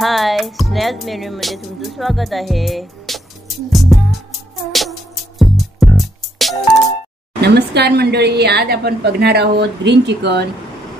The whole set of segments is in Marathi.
हाय, स्नॅक्स मेन्यूमध्ये तुमचं स्वागत आहे. नमस्कार मंडळी, आज आपण बघणार आहोत ग्रीन चिकन.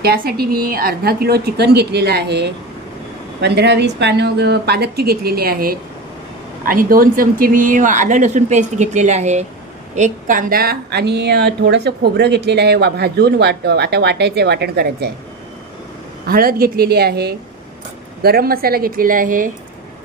त्यासाठी मी अर्धा किलो चिकन घेतलेलं आहे. 15-20 पानं पालकची घेतलेली आहेत आणि 2 चमचे मी आलं लसूण पेस्ट घेतलेलं आहे. 1 कांदा आणि थोडंसं खोबरं घेतलेलं आहे भाजून आता वाटायचं आहे, वाटण करायचं आहे. हळद घेतलेली आहे. गरम मसाला घेतलेला आहे.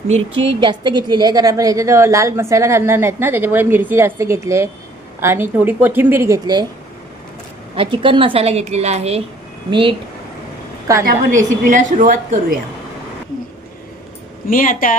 मिरची जास्त घेतलेली आहे कारण आपण ह्याच्यात लाल मसाला घालणार नाहीत ना, त्याच्यामुळे मिरची जास्त घेतले आणि थोडी कोथिंबीर घेतले. हा चिकन मसाला घेतलेला आहे. मीठ, कांदा. आपण रेसिपीला सुरुवात करूया. मी आता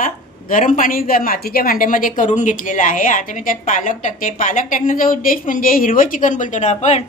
गरम पाणी मातीच्या भांड्यामध्ये करून घेतलेलं आहे. आता मी त्यात पालक टाकते. पालक टाकण्याचा उद्देश म्हणजे हिरवं चिकन बोलतो ना आपण,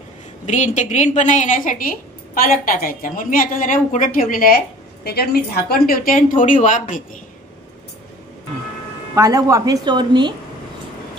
ग्रीन, ते ग्रीनपणा येण्यासाठी पालक टाकायचा. म्हणून मी आता जरा उकडत ठेवलेलं आहे. त्याच्यावर मी झाकण ठेवते आणि थोडी वाफ घेते. पालक वाफेस्तोवर मी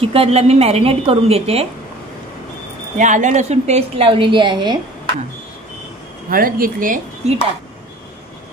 चिकनला मॅरिनेट करून घेते. हे आलं लसूण पेस्ट लावलेली आहे. हळद घेतले, ती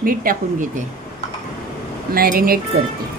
मीठ टाकून घेते, मॅरिनेट करते.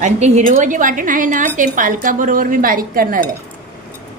आणि ते हिरवं जे वाटण आहे ना, ते पालकाबरोबर मी बारीक करणार आहे,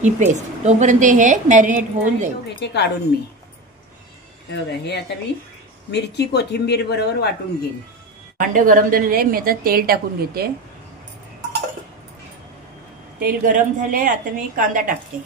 ही पेस्ट. तोपर्यंत हे मॅरिनेट होऊन जाईल. ते काढून मी हे आता मी मिरची कोथिंबीर बरोबर वाटून घेईन. भांडं गरम झालेलं आहे. मी आता तेल टाकून घेते. तेल गरम झाले. आता मी कांदा टाकते.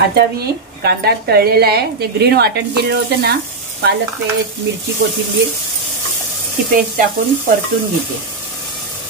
आता मी कांदा तळलेला आहे. ते ग्रीन वाटण केलेलं होतं ना, पालक पेस्ट, मिरची कोथिंबीर, ती पेस्ट टाकून परतून घेते.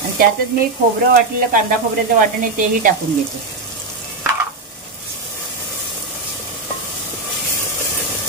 आणि त्यातच मी खोबरं वाटलेलं, कांदा खोबऱ्याचं वाटण आहे, तेही टाकून घेते.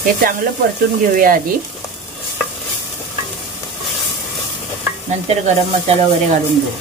हे चांगलं परतून घेऊया आधी, नंतर गरम मसाला वगैरे घालून घेऊ.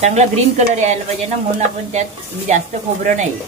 चांगला ग्रीन कलर यायला पाहिजे ना, म्हणून आपण त्यात मी जास्त खोबरं नाही,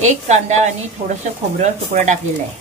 1 कांदा आणि थोडंसं खोबरं तुकडा टाकलेला आहे.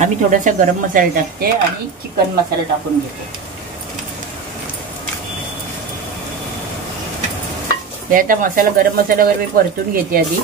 आम्ही थोडासा गरम मसाला टाकते आणि चिकन मसाला टाकून घेते. हे आता मसाला, गरम मसाला वगैरे मी परतून घेते आधी.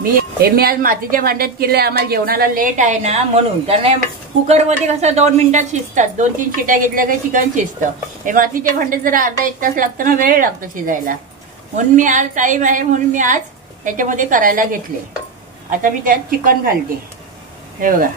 मी आज मातीच्या भांड्यात केलं. आम्हाला जेवणाला लेट आहे ना, म्हणून. कारण कुकरमध्ये कसं 2 मिनिटात शिजतात, 2-3 शिट्या घेतल्या काही चिकन शिजतं. हे मातीच्या भांड्यात जरा अर्धा-1 तास लागतं ना, वेळ लागतो शिजायला. म्हणून मी आज टाईम आहे म्हणून मी आज त्याच्यामध्ये करायला घेतले. आता मी त्यात चिकन घालते. हे बघा,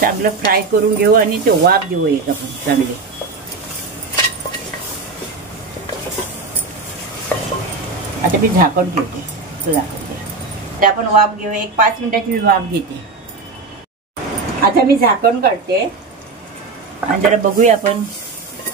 चांगलं फ्राय करून घेऊ आणि तो वाफ घेऊ एक आपण चांगली. आता मी झाकण ठेवते. आता आपण वाफ घेऊ. 1-5 मिनिटाची मी वाफ घेते. आता मी झाकण काढते आणि जरा बघूया आपण,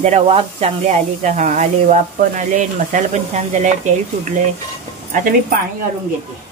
जरा वाफ चांगले आली का. हा, आले, वाफ पण आले, मसाला पण छान झालाय, तेल सुटलंय. आता मी पाणी घालून घेते.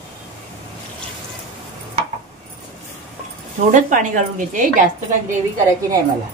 थोडंच पाणी घालून घेते, जास्त काही ग्रेव्ही करायची नाही मला.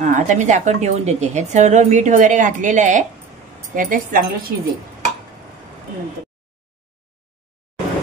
हा, आता मी झाकण ठेवून देते. हे सर्व मीठ वगैरे घातलेलं आहे, त्यातच चांगलं शिजेल.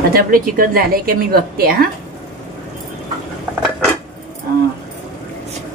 आता आपलं चिकन झालंय का मी बघते. हा,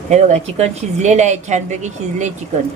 हे बघा, चिकन शिजलेलं आहे, छानपैकी शिजले चिकन.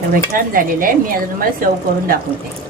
सगळं छान झालेलं आहे. मी आता तुम्हाला सर्व करून दाखवते.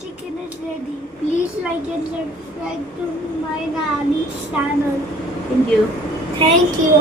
Chicken is ready. Please like and subscribe to my Nani's channel. Thank you. Thank you.